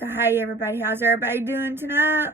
So, hey everybody, how's everybody doing tonight?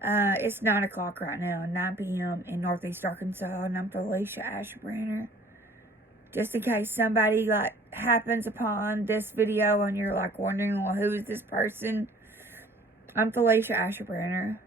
It's 9 o'clock right now, 9 p.m. in Northeast Arkansas, and I'm Felicia Ashbrenner. Just in case somebody, happens upon this video and you're, wondering, well, who is this person? I'm Felicia Ashbrenner,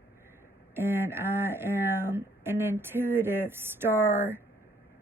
and I am an intuitive STAHR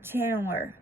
channeler.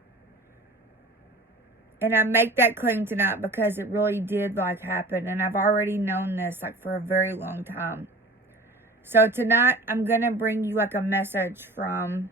And I make that claim tonight because it really did, happen. And I've already known this, for a very long time. So tonight, I'm going to bring you, a message from,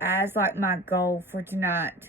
as, my goal for tonight.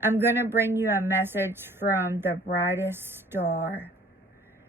I'm going to bring you a message from the brightest star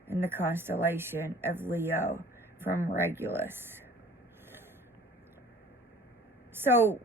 in the constellation of Leo, from Regulus. So,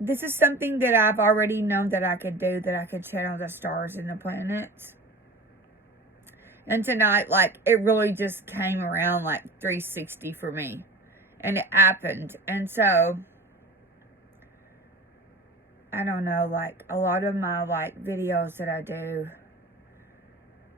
this is something that I've already known that I could do, that I could channel the stars and the planets. And tonight, it really just came around 360 for me. And it happened. And so, I don't know, a lot of my, videos that I do,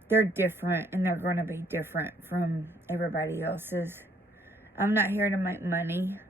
they're different. And they're going to be different from everybody else's. I'm not here to make money.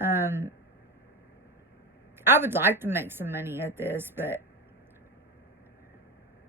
I would like to make some money at this, but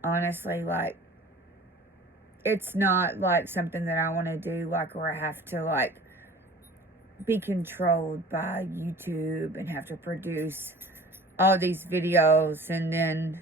honestly, it's not, something that I want to do, where I have to, be controlled by YouTube and have to produce all these videos and then,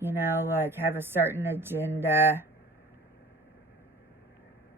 have a certain agenda.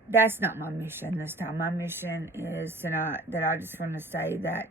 That's not my mission this time. My mission is tonight that I just want to say that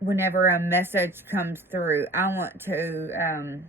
whenever a message comes through, I want to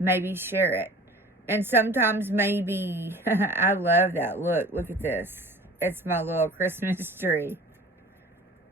maybe share it. And sometimes maybe, I love that. Look at this. It's my little Christmas tree.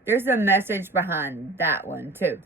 There's a message behind that one too.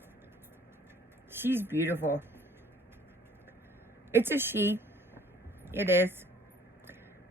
She's beautiful. It's a she. It is.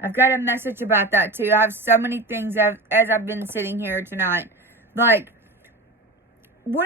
I've got a message about that too. I have so many things as I've been sitting here tonight. One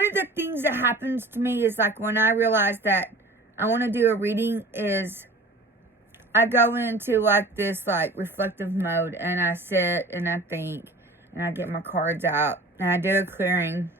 of the things that happens to me is when I realize that I want to do a reading is I go into this reflective mode and I sit and I think and I get my cards out and I do a clearing.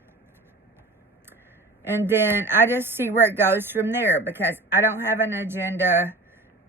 And then I just see where it goes from there because I don't have an agenda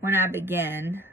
when I begin.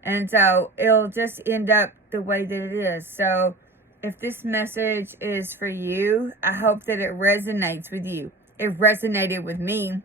And so, it'll just end up the way that it is. So, if this message is for you, I hope that it resonates with you. It resonated with me.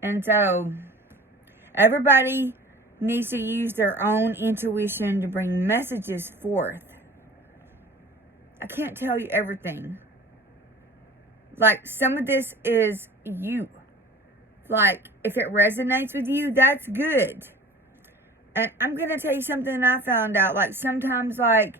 And so, everybody needs to use their own intuition to bring messages forth. I can't tell you everything. Some of this is you. If it resonates with you, that's good. And I'm going to tell you something I found out. Sometimes, I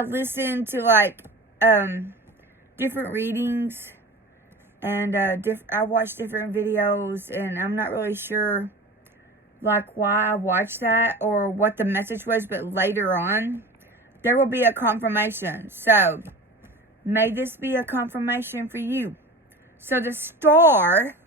listen to, different readings. And, I watch different videos. And I'm not really sure, why I watched that. Or what the message was. But later on, there will be a confirmation. So, may this be a confirmation for you. So, the star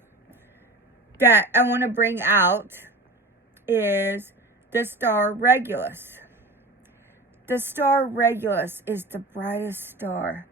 that I want to bring out is the star Regulus. The star Regulus is the brightest star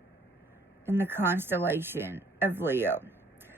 in the constellation of Leo.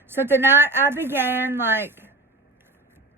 So tonight I began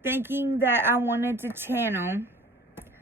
thinking that I wanted to channel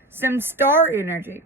some star energy.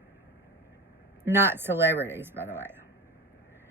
Not celebrities, by the way.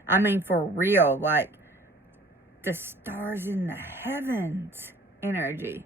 I mean for real, the stars in the heavens energy.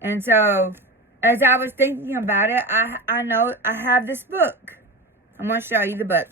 And so as I was thinking about it, I know I have this book. I'm going to show you the book.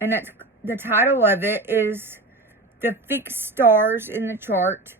And the title of it is The Fixed Stars in the Chart,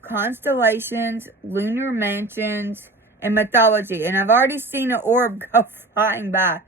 Constellations, Lunar Mansions, and Mythology. And I've already seen an orb go flying by.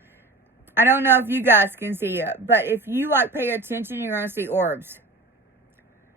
I don't know if you guys can see it. But if you pay attention, you're going to see orbs.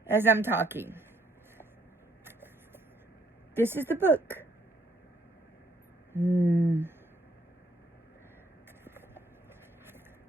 As I'm talking. This is the book.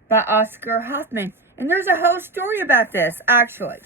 By Oscar Hoffman. And there's a whole story about this, actually.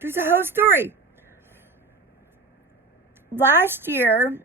There's a whole story. Last year,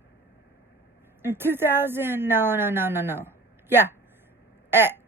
in 2000, no. Yeah,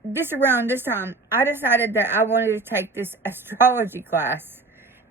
this around this time, I decided that I wanted to take this astrology class.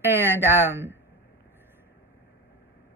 And,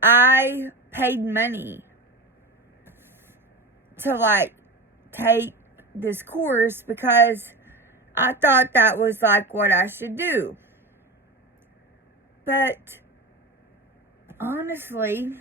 I paid money to, like, take this course because I thought that was, like, what I should do. But, honestly,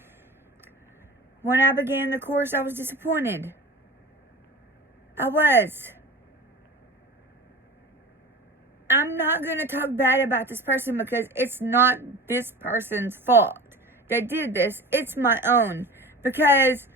when I began the course, I was disappointed. I was. I'm not going to talk bad about this person because it's not this person's fault that did this. It's my own. Because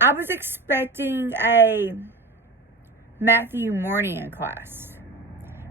I was expecting a Matthew Morning class.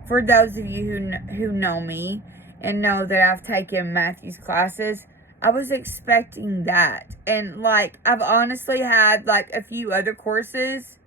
For those of you who know me and know that I've taken Matthew's classes, I was expecting that. And, like, I've honestly had, like, a few other courses.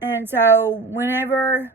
And so, whenever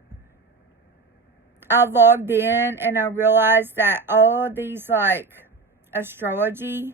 I logged in and I realized that all of these, like, astrology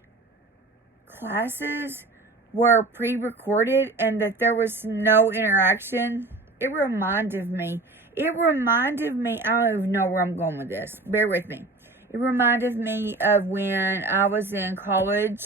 classes were pre-recorded and that there was no interaction, it reminded me, I don't even know where I'm going with this. Bear with me. It reminded me of when I was in college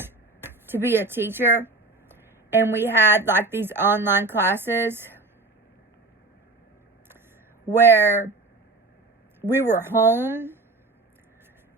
to be a teacher and we had, like, these online classes where we were home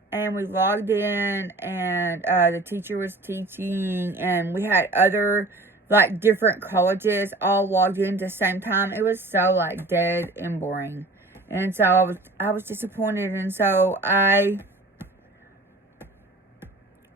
and we logged in and the teacher was teaching and we had other, like, different colleges all logged in at the same time. It was so, like, dead and boring. And so I was disappointed, and so I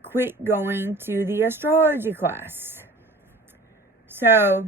quit going to the astrology class. So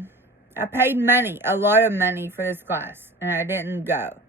I paid money, a lot of money for this class, and I didn't go.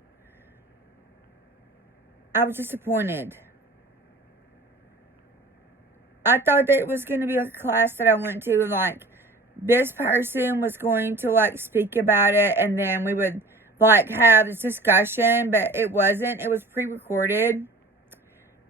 I was disappointed. I thought that it was going to be a class that I went to, and, like, this person was going to, like, speak about it, and then we would, like, have this discussion, but it wasn't. It was pre-recorded.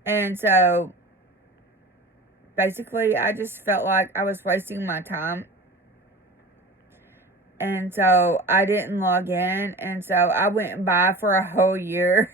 And so, basically, I just felt like I was wasting my time. And so, I didn't log in, and so I went by for a whole year.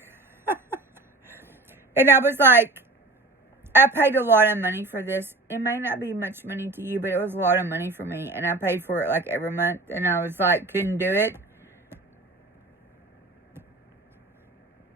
And I was like, I paid a lot of money for this. It may not be much money to you, but it was a lot of money for me. And I paid for it, like, every month. And I was like, couldn't do it.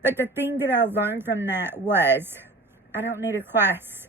But the thing that I learned from that was, I don't need a class.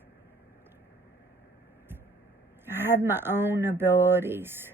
I have my own abilities.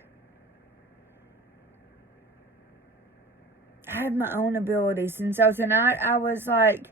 And so tonight I was like,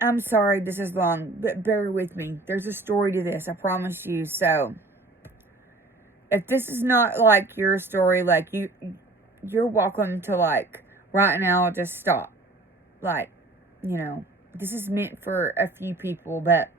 I'm sorry this is long, but bear with me. There's a story to this, I promise you. So, if this is not, like, your story, like, you're welcome to, like, right now just stop. Like, you know, this is meant for a few people, but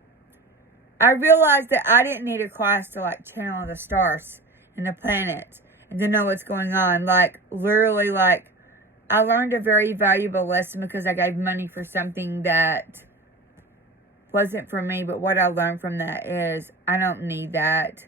I realized that I didn't need a class to, like, channel the stars and the planets and to know what's going on. Like, literally, like, I learned a very valuable lesson because I gave money for something that wasn't for me. But what I learned from that is I don't need that.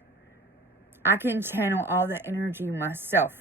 I can channel all the energy myself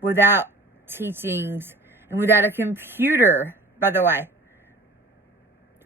without teachings and without a computer, by the way.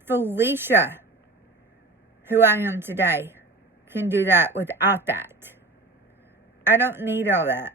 Felicia, who I am today, can do that without that. I don't need all that.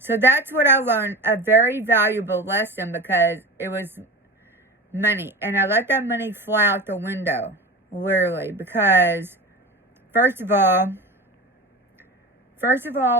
So that's what I learned, a very valuable lesson, because it was money. And I let that money fly out the window, literally, because first of all,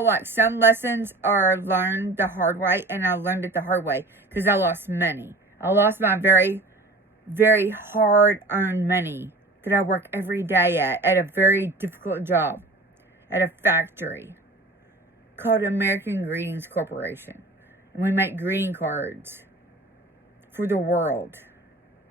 like, some lessons are learned the hard way, and I learned it the hard way because I lost money. I lost my very, very hard-earned money that I work every day at a very difficult job at a factory called American Greetings Corporation. And we make greeting cards for the world.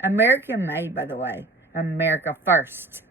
American made, by the way. America first.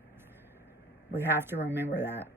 We have to remember that.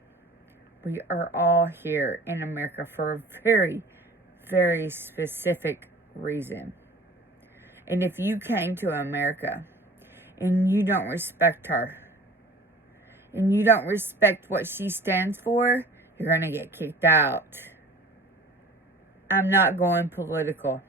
We are all here in America for a very, very specific reason. And if you came to America and you don't respect her, and you don't respect what she stands for, you're going to get kicked out. I'm not going political.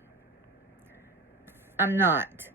I'm not.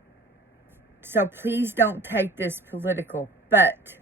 So please don't take this political. But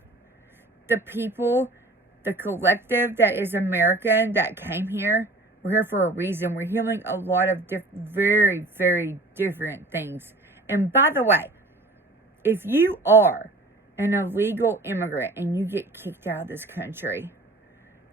the people, the collective that is American that came here, we're here for a reason. We're healing a lot of very, very different things. And by the way, if you are an illegal immigrant and you get kicked out of this country,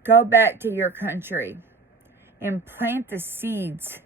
go back to your country and plant the seeds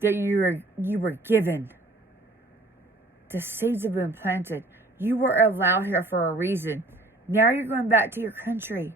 that you were given. The seeds have been planted. You were allowed here for a reason. Now you're going back to your country.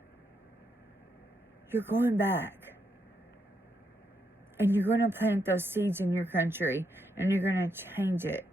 You're going back. And you're going to plant those seeds in your country. And you're going to change it.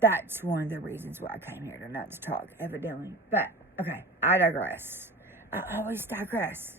That's one of the reasons why I came here tonight to talk, evidently. But, okay, I digress. I always digress.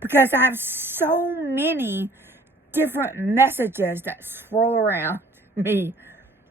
Because I have so many different messages that swirl around me.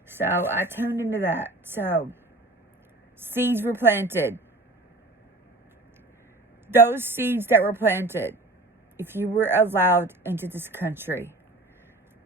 So, I tuned into that. So, seeds were planted. Those seeds that were planted, if you were allowed into this country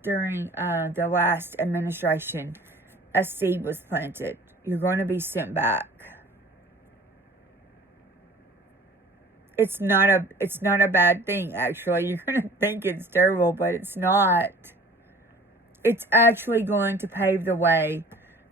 during the last administration, a seed was planted. You're going to be sent back. It's not a bad thing, actually. You're going to think it's terrible, but it's not. It's actually going to pave the way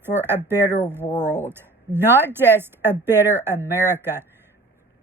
for a better world. Not just a better America,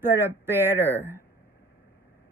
but a better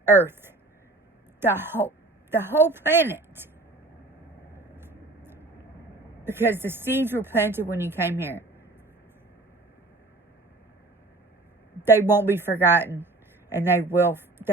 Earth. The whole planet. Because the seeds were planted when you came here. They won't be forgotten. And they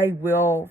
will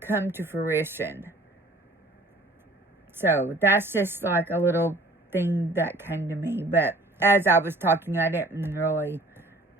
come to fruition. So, that's just like a little thing that came to me. But as I was talking, I didn't really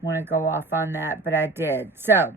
want to go off on that. But I did. So,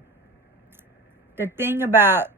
the thing about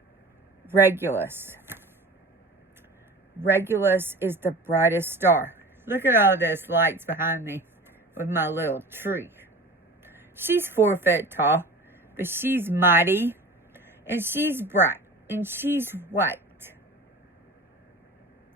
Regulus. Regulus is the brightest star. Look at all those lights behind me with my little tree. She's 4 feet tall, but she's mighty, and she's bright, and she's white.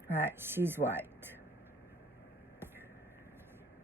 Right, she's white.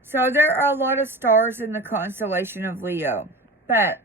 So there are a lot of stars in the constellation of Leo, but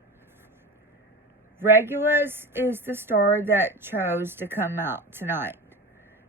Regulus is the star that chose to come out tonight.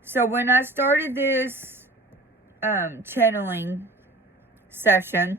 So when I started this channeling session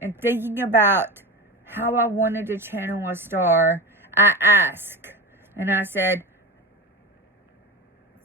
and thinking about how I wanted to channel a star, I asked, and I said,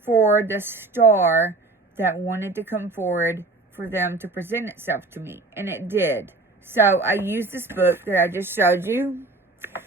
for the star that wanted to come forward, for them to present itself to me, and it did. So I used this book that I just showed you,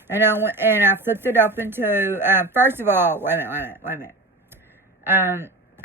and I flipped it up into, first of all, wait a minute.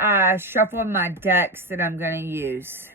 I shuffled my decks that I'm going to use.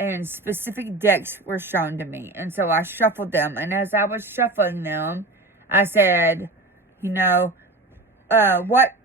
And specific decks were shown to me. And so I shuffled them. And as I was shuffling them, I said, you know, what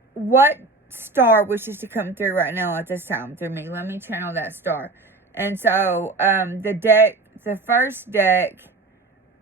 star wishes to come through right now at this time through me? Let me channel that star. And so the first deck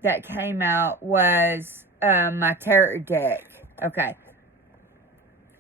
that came out was my tarot deck. Okay.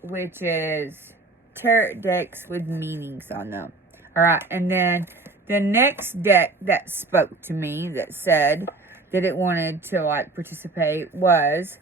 Which is tarot decks with meanings on them. Alright, and then the next deck that spoke to me, that said that it wanted to, like, participate, was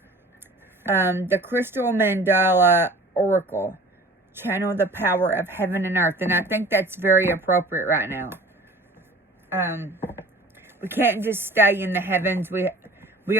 the Crystal Mandala Oracle. Channel the power of heaven and earth. And I think that's very appropriate right now. We can't just stay in the heavens. We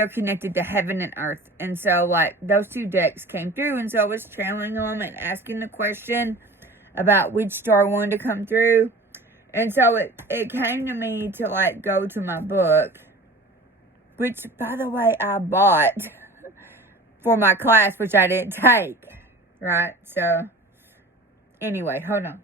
are connected to heaven and earth. And so, like, those two decks came through. And so I was channeling them and asking the question about which star wanted to come through. And so it came to me to, like, go to my book. Which, by the way, I bought for my class, which I didn't take. Right? So, anyway, hold on.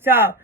So,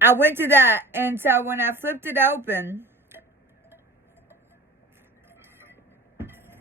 I went to that. And so, when I flipped it open,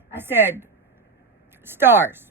I said, stars,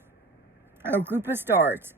a group of stars.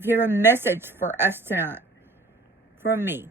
if you have a message for us tonight, from me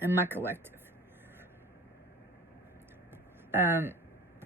and my collective,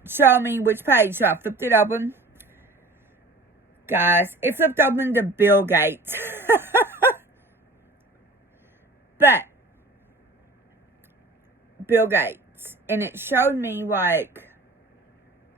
show me which page. So I flipped it open. Guys, it flipped open to Bill Gates. But Bill Gates. And it showed me, like,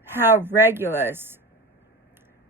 how Regulus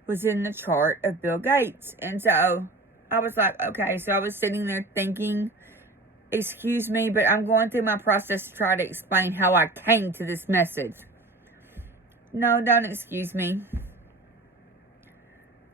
was in the chart of Bill Gates. And so I was like, okay. So I was sitting there thinking, excuse me, but I'm going through my process to try to explain how I came to this message. No, don't excuse me.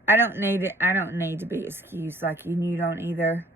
I don't need it. I don't need to be excused like you. You don't either.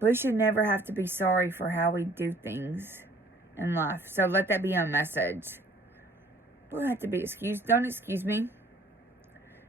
We should never have to be sorry for how we do things in life. So let that be a message. We don't have to be excused. Don't excuse me.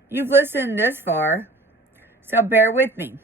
You've listened this far, so bear with me.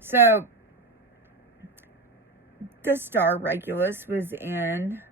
So the star Regulus was in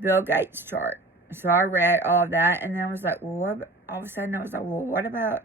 Bill Gates' chart. So I read all of that, and then I was like, well, what? All of a sudden I was like, well, what about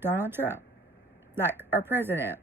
Donald Trump? Like, our president.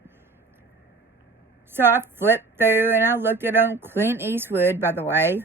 So I flipped through, and I looked at him. Clint Eastwood, by the way,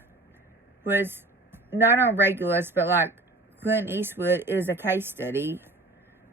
was not on Regulus, but like, Clint Eastwood is a case study.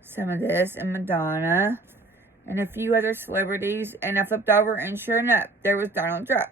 Some of this, and Madonna, and a few other celebrities, and I flipped over, and sure enough, there was Donald Trump.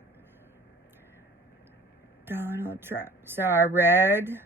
Donald Trump. So I read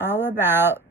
all about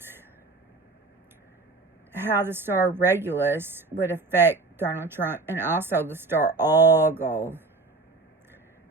how the star Regulus would affect Donald Trump, and also the star Algol,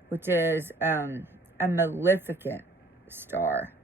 which is a maleficent star,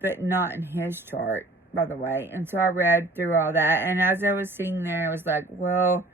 but not in his chart, by the way. And so I read through all that, and as I was sitting there, I was like, well,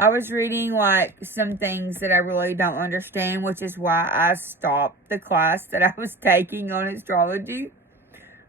I was reading, like, some things that I really don't understand, which is why I stopped the class that I was taking on astrology.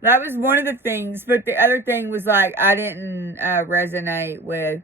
That was one of the things, but the other thing was, like, I didn't resonate with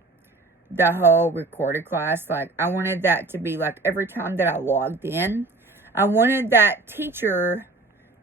the whole recorded class. Like, I wanted that to be, like, every time that I logged in, I wanted that teacher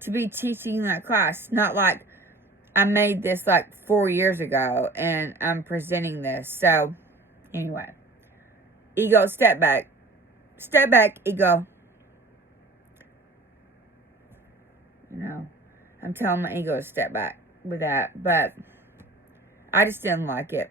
to be teaching that class, not like I made this, like, 4 years ago, and I'm presenting this. So, anyway. Ego, step back. Step back, ego. You know, I'm telling my ego to step back with that. But I just didn't like it.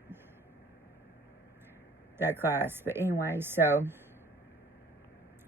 That class. But anyway, so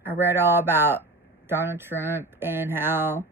I read all about Donald Trump and how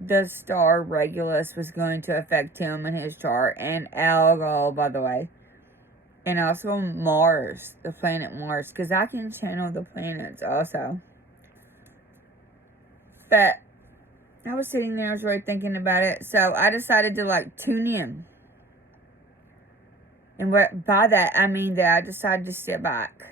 the star Regulus was going to affect him and his chart. And Algol, by the way. And also Mars, the planet Mars, because I can channel the planets also. But I was sitting there, I was really thinking about it. So I decided to, like, tune in. And what by that, I mean that I decided to sit back,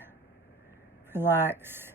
relax,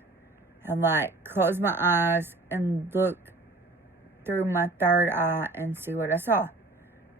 and, like, close my eyes and look through my third eye and see what I saw.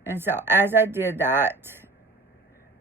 And so as I did that,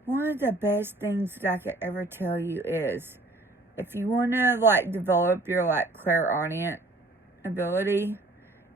one of the best things that I could ever tell you is, if you want to, like, develop your, like, clairaudient ability,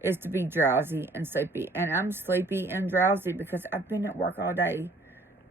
is to be drowsy and sleepy. And I'm sleepy and drowsy because I've been at work all day.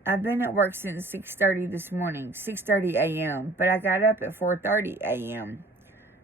I've been at work since 6:30 this morning, 6:30 a.m., but I got up at 4:30 a.m.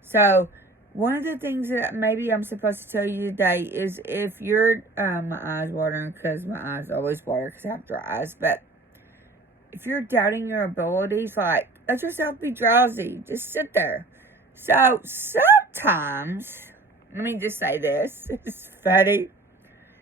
So, one of the things that maybe I'm supposed to tell you today is, if you're, my eyes watering because my eyes always water because I have dry eyes, but if you're doubting your abilities, like, let yourself be drowsy. Just sit there. So, sometimes, let me just say this. It's funny.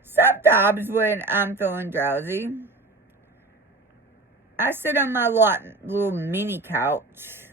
Sometimes when I'm feeling drowsy, I sit on my little mini couch.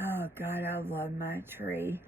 Oh, God, I love my tree.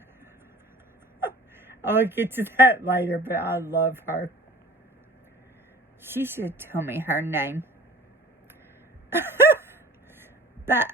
I'll get to that later, but I love her. She should tell me her name. But,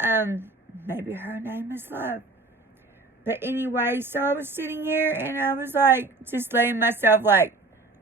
maybe her name is Love. But anyway, so I was sitting here, and I was, like, just letting myself, like,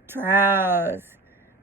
drowse.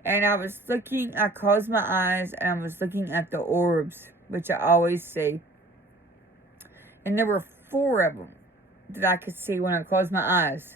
And I was looking, I closed my eyes, and I was looking at the orbs, which I always see. And there were 4 of them that I could see when I closed my eyes.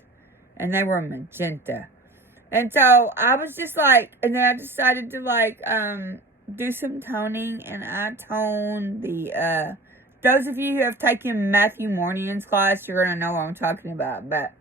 And they were magenta. And so I was just like, and then I decided to, like, do some toning, and I toned the, those of you who have taken Matthew Morning's class, you're going to know what I'm talking about, but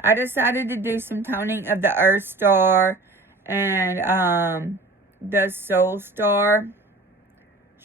I decided to do some toning of the Earth Star and, the Soul Star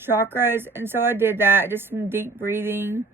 chakras, and so I did that, just some deep breathing,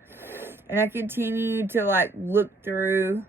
and I continued to, like, look through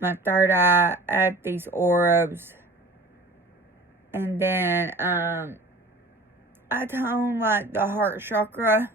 my third eye at these orbs, and then, I toned, like, the heart chakra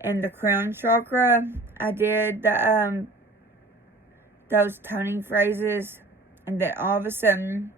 and the crown chakra. I did the, those toning phrases, and then all of a sudden,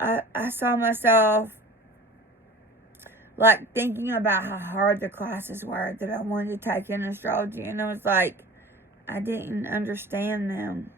I saw myself, like, thinking about how hard the classes were that I wanted to take in astrology, and I was like, I didn't understand them.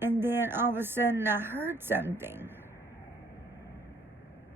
And then all of a sudden I heard something.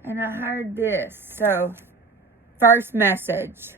And I heard this. So, first message,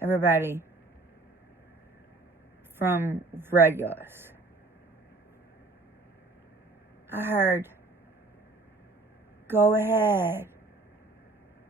everybody, from Regulus. I heard, go ahead,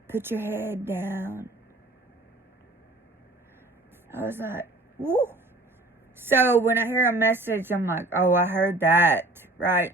put your head down. I was like, woo. So when I hear a message, I'm like, oh, I heard that, right?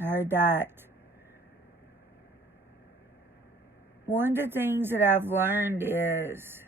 I heard that. One of the things that I've learned is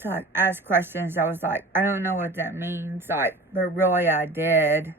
to, like, ask questions. I was like, I don't know what that means, like, but really I did.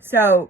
So,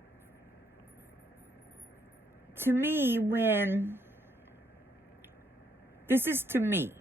to me, this is to me.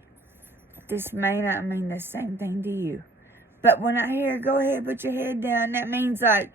This may not mean the same thing to you. But when I hear, go ahead, put your head down, that means, like,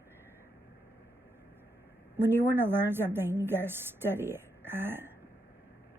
when you want to learn something, you gotta study it, right?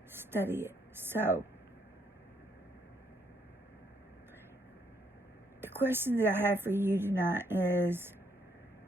Study it. So, the question that I have for you tonight is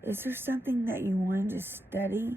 there something that you wanted to study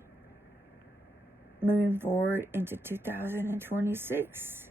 moving forward into 2026?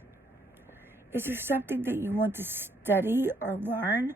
Is there something that you want to study or learn?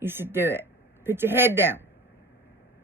You should do it. Put your head down.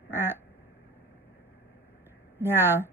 Right? Now,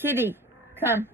Kitty, come.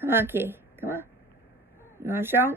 Come on, Kitty. Come on. You want to show 'em?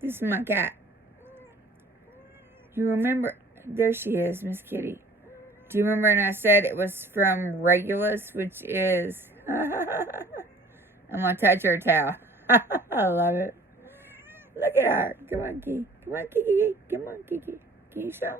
This is my cat. You remember? There she is, Miss Kitty. Do you remember when I said it was from Regulus, which is... I'm going to touch her tail. I love it. Look at her. Come on, Kitty. Come on, Kitty. Come on, Kitty. Can you show?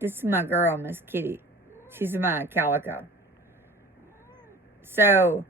This is my girl, Miss Kitty. She's my calico. So,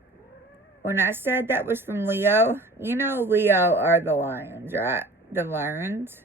when I said that was from Leo, you know Leo are the lions, right? The lions.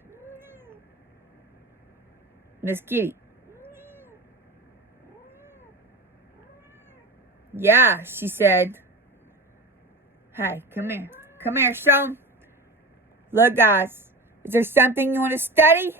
Miss Kitty. Yeah, she said. Hey, come here. Come here, show 'em. Look, guys. Is there something you want to study?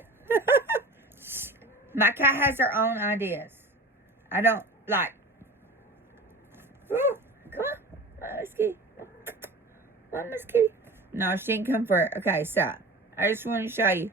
My cat has her own ideas. I don't like. Ooh, come on. Come on, Miss Kitty. Come on, Miss Kitty. No, she didn't come for it. Okay, so I just want to show you.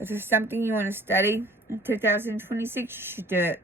Is there something you want to study in 2026? You should do it.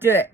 Do it.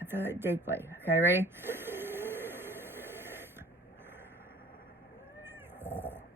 I feel it deeply. Okay, ready?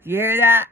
You hear that?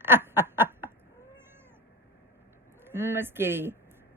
Miss Kitty,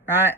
right?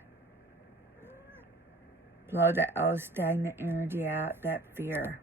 Blow that old stagnant energy out, that fear.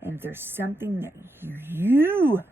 And if there's something that you,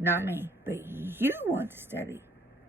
not me, but you want to study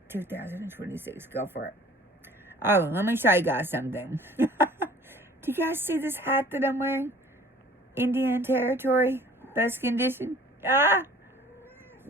2026, go for it. Oh, let me show you guys something. Do you guys see this hat that I'm wearing? Indian Territory, best condition. Ah,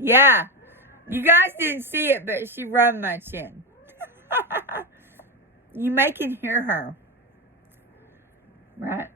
yeah. You guys didn't see it, but she rubbed my chin. You may can hear her. Right?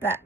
But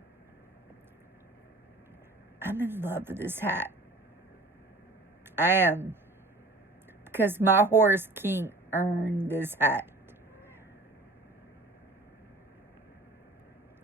I'm in love with this hat. I am. Because my horse king earned this hat.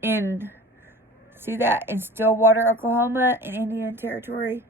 In See that? In Stillwater, Oklahoma, in Indian Territory.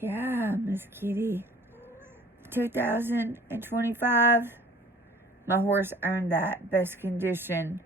Yeah, Miss Kitty. 2025. My horse earned that. Best condition.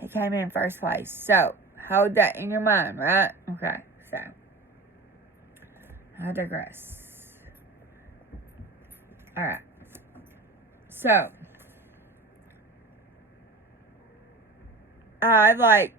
He came in first place. So, hold that in your mind, right? Okay, so. I digress. Alright. So. I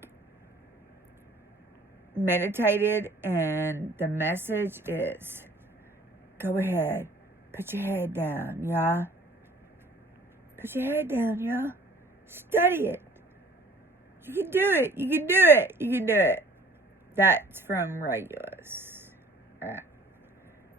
meditated, and the message is, go ahead. Put your head down, y'all. Put your head down, y'all. Study it. You can do it. You can do it. You can do it. That's from Regulus. Alright.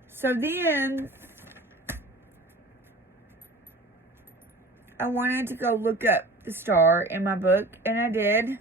So then, I wanted to go look up the star in my book, and I did.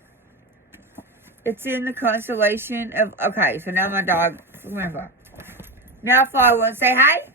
It's in the constellation of, okay, so now my dog, now Fly wants to say hi.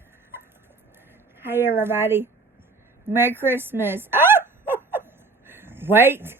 Hey, everybody. Merry Christmas. Oh! Wait.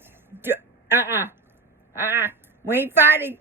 We ain't fighting.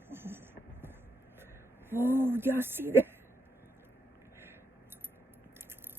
Oh, y'all see that?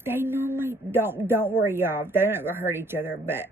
They normally don't worry, y'all. They're not gonna hurt each other, but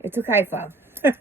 it's okay, Flo. Do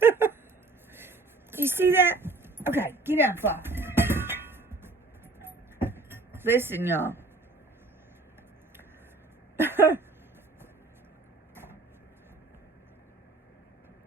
you see that? Okay, get down, Flo. Listen, y'all.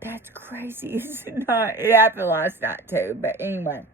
That's crazy, is it not? It happened last night too, but anyway.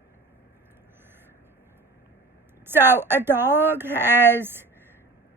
So, a dog has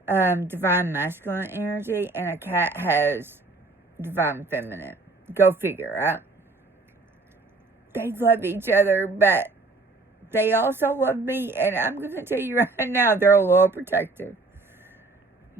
divine masculine energy, and a cat has divine feminine. Go figure, right? They love each other, but they also love me, and I'm gonna tell you right now, they're a little protective.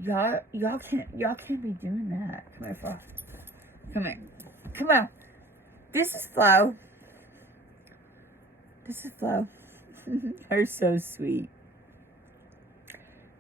Y'all can't be doing that. Come here, Flo. Come here. Come on. This is Flo. This is Flo. They're so sweet.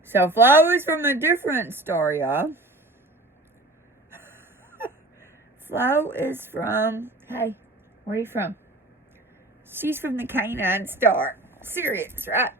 So, Flo is from a different star, y'all. Flo is from, hey, where are you from? She's from the Canine star. Serious, right?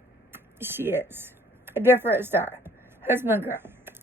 She is. A different star. Husband girl.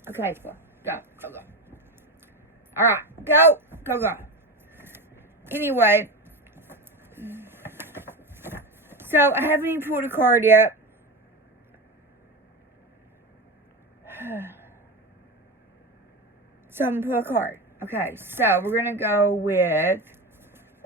Okay, Flo. Go. Alright, go. Anyway. So, I haven't even pulled a card yet. So, I'm going to pull a card. Okay, so we're going to go with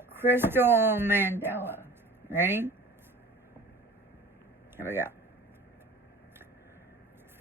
Crystal Mandela. Ready? Here we go.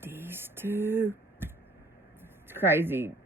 These two. It's crazy.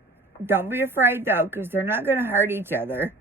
Don't be afraid, though, because they're not going to hurt each other.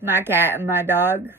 My cat and my dog.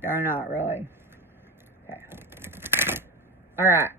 They're not really. Okay. Alright.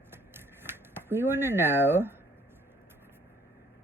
We want to know,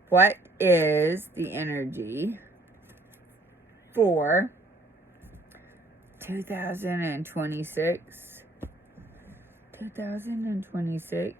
what is the energy for 2026? 2026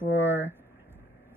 for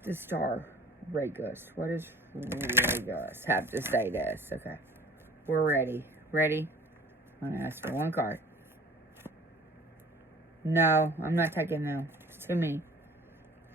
the star Regulus. What does Regulus have to say to us? Okay. We're ready. Ready? I'm going to ask for one card. No, I'm not taking no. It's to me.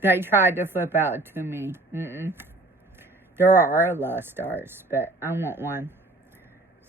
They tried to flip out to me. There are a lot of stars, but I want one.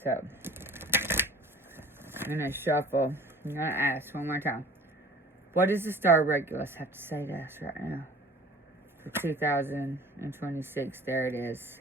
So, I'm going to shuffle. I'm going to ask one more time. What does the star Regulus have to say to us right now? For 2026, there it is.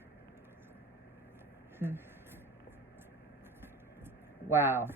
Wow.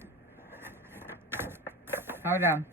Hold on.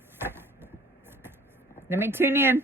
Let me tune in.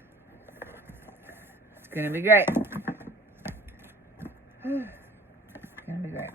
It's gonna be great. It's gonna be great.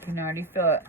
I can already feel it.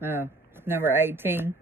Oh, number 18.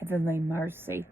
Heavenly mercy.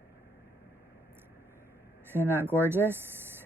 Is it not gorgeous?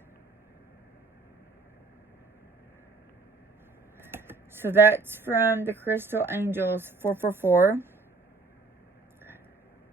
So that's from the Crystal Angels 444.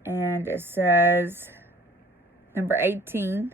And it says, number 18,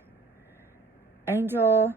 Angel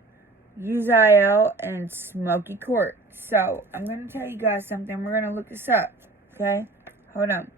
Uzziel and Smoky Court. So, I'm going to tell you guys something. We're going to look this up. Okay? Hold on.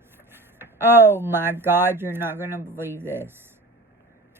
Oh my God, you're not going to believe this.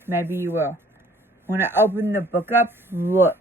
Maybe you will. When I opened the book up, look.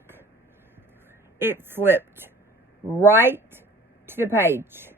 It flipped right to the page.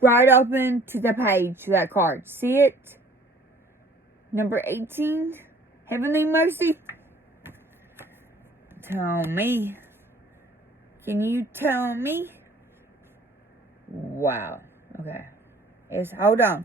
Right open to the page, to that card. See it? Number 18, Heavenly Mercy. Tell me. Can you tell me? Wow. Okay. Hold on.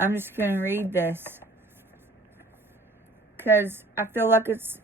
I'm just going to read this. Because I feel like it's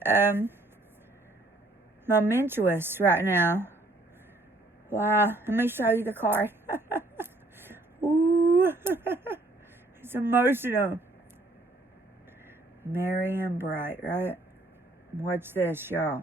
momentous right now. Wow. Let me show you the card. Ooh. It's emotional. Merry and bright, right? Watch this, y'all.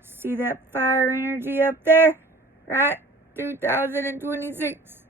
See that fire energy up there? Right? 2026.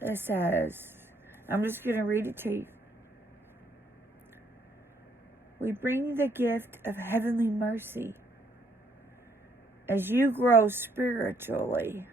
It says, I'm just going to read it to you. We bring you the gift of heavenly mercy. As you grow spiritually,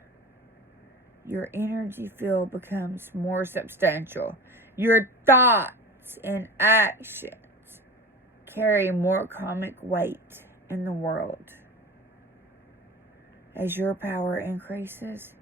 your energy field becomes more substantial. Your thoughts and actions carry more karmic weight in the world. As your power increases,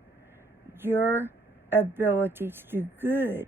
your ability to do good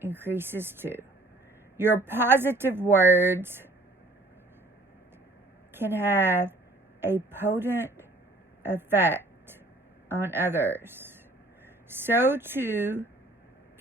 increases too. Your positive words can have a potent effect on others. So too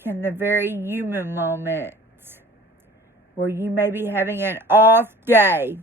can the very human moments where you may be having an off day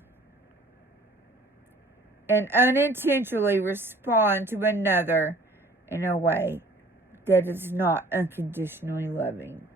and unintentionally respond to another in a way that is not unconditionally loving.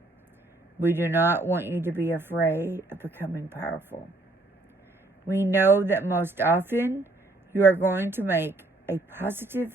We do not want you to be afraid of becoming powerful. We know that most often you are going to make a positive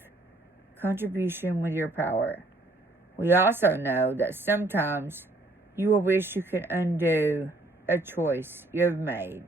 contribution with your power. We also know that sometimes you will wish you could undo a choice you have made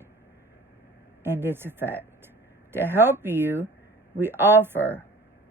and its effect. To help you, we offer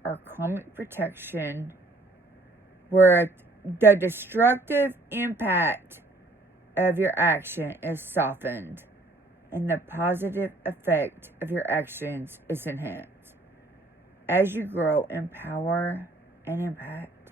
our karmic protection where the destructive impact of your action is softened and the positive effect of your actions is enhanced. As you grow in power and impact,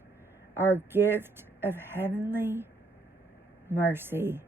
our gift of heavenly mercy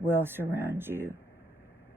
will surround you,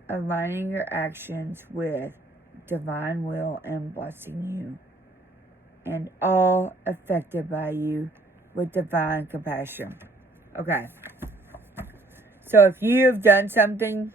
aligning your actions with divine will and blessing you, and all affected by you with divine compassion. Okay. So if you have done something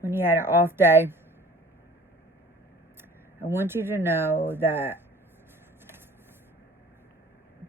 when you had an off day, I want you to know that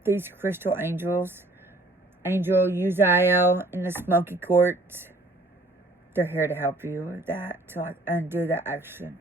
these crystal angels, Angel Uzziel in the Smoky Court, they're here to help you with that, to undo that action.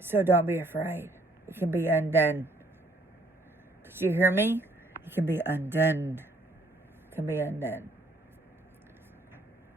So don't be afraid. It can be undone. Did you hear me? It can be undone. It can be undone.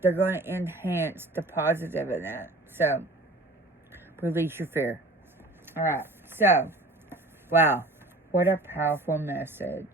They're going to enhance the positive in that. So, release your fear. Alright, so, wow. What a powerful message.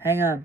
Hang on.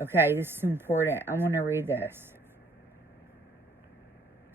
Okay, this is important. I want to read this.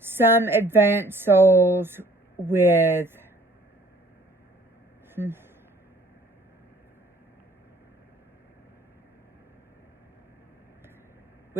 Some advanced souls with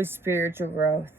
spiritual growth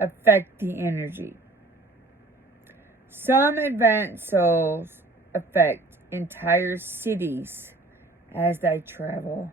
affect the energy. Some advanced souls affect entire cities as they travel.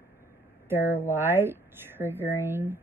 Their light triggering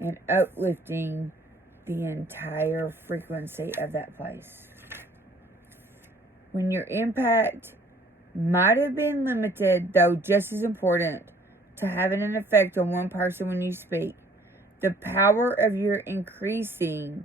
and uplifting the entire frequency of that place. When your impact might have been limited, though just as important to having an effect on one person when you speak, the power of your increasing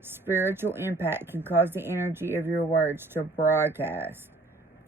spiritual impact can cause the energy of your words to broadcast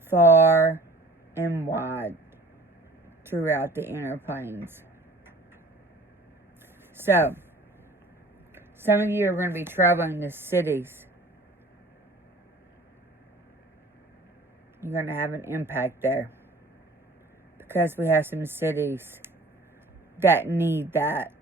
far and wide throughout the inner planes. So, some of you are going to be traveling to cities. You're going to have an impact there. Because we have some cities that need that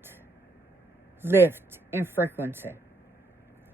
lift in frequency.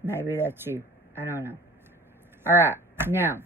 Maybe that's you. I don't know. Alright, now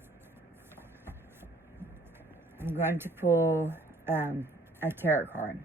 I'm going to pull a tarot card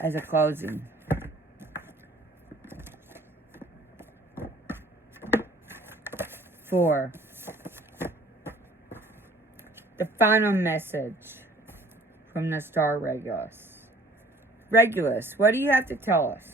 as a closing. For the final message from the STAHR Regulus. Regulus, what do you have to tell us?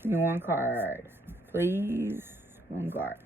Give me one card. Please. One card.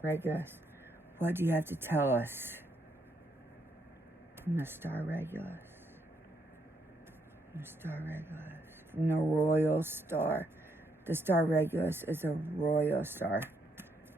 Regulus, what do you have to tell us from the STAHR Regulus? The STAHR Regulus. From the Royal Star. The STAHR Regulus is a royal star.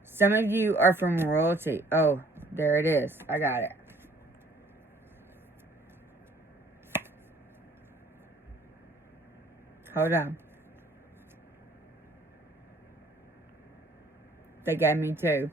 Some of you are from royalty. Oh, there it is. I got it. Hold on. They gave me two.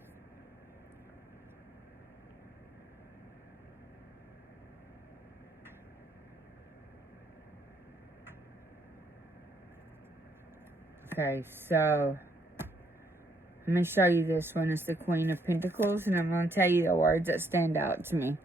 Okay, so let me show you this one. It's the Queen of Pentacles, and I'm going to tell you the words that stand out to me.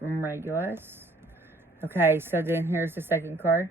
From Regulus. Okay, so then here's the second card.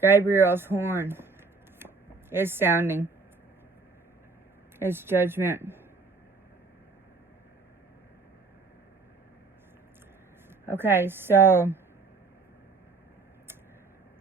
Gabriel's horn is sounding. It's judgment. Okay, so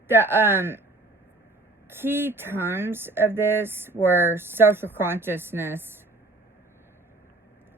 the key terms of this were social consciousness.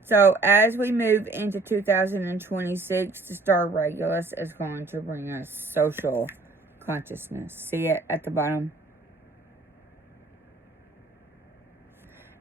So as we move into 2026, the STAHR Regulus is going to bring us social consciousness. See it at the bottom?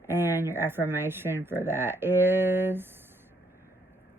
And your affirmation for that is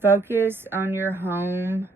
focus on your home,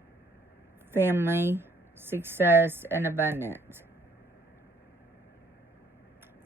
family, success, and abundance.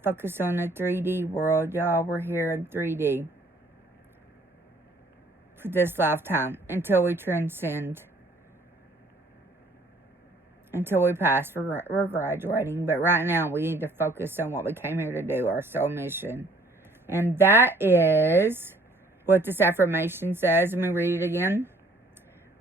Focus on the 3D world, y'all. We're here in 3D for this lifetime until we transcend. Until we pass, we're graduating. But right now, we need to focus on what we came here to do, our soul mission. And that is what this affirmation says. Let me read it again.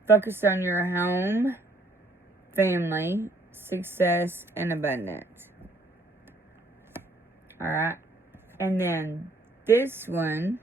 Focus on your home, family, success, and abundance. Alright. And then this one.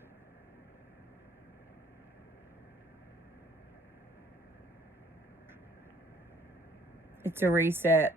It's a reset.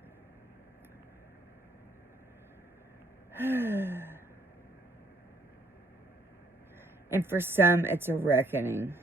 And for some, it's a reckoning.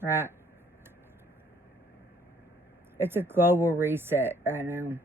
Right? It's a global reset right now.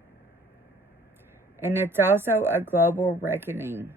And it's also a global reckoning.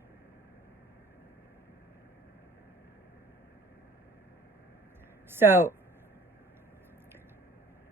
So,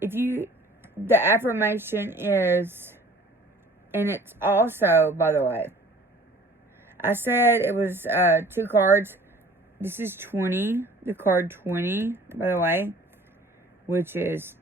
the affirmation is, and it's also, by the way, I said it was 2 cards. This is 20, the card 20, by the way, which is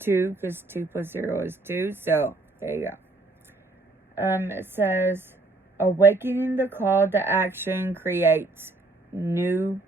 2, because 2 plus 0 is 2, so there you go. It says, awakening the call to action creates new.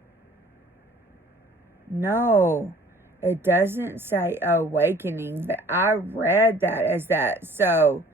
No, it doesn't say awakening, but I read that as that, so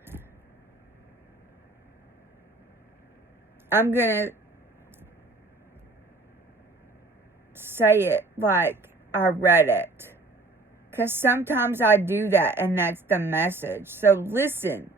I'm gonna say it like I read it, because sometimes I do that, and that's the message. So listen,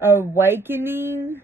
awakening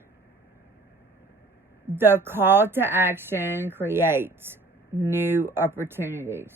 the call to action creates new opportunities.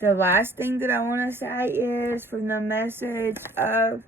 The last thing that I want to say is, from the message of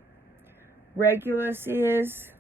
Regulus, is,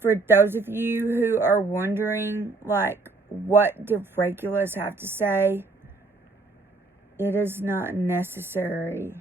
for those of you who are wondering, like, what did Regulus have to say? It is not necessary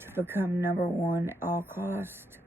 to become number one at all costs.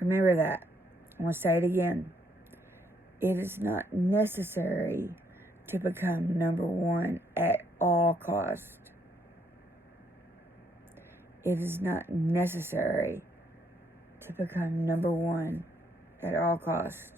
Remember that. I want to say it again. It is not necessary to become number one at all costs. It is not necessary to become number one at all costs.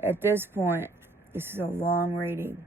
At this point, this is a long reading,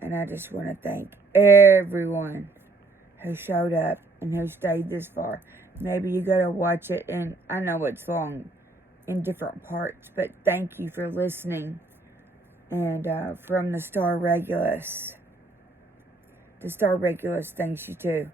and I just want to thank everyone who showed up and who stayed this far. Maybe you gotta watch it, and I know it's long in different parts, but thank you for listening. And from the STAHR Regulus, the STAHR Regulus thanks you too.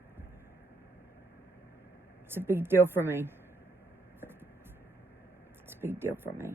It's a big deal for me. It's a big deal for me.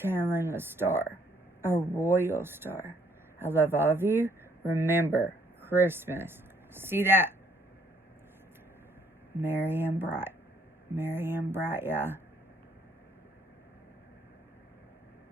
Channeling a star, a royal star. I love all of you. Remember, Christmas. See that? Merry and bright. Merry and bright, yeah.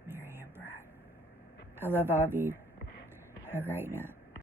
Merry and bright. I love all of you. Have a great night.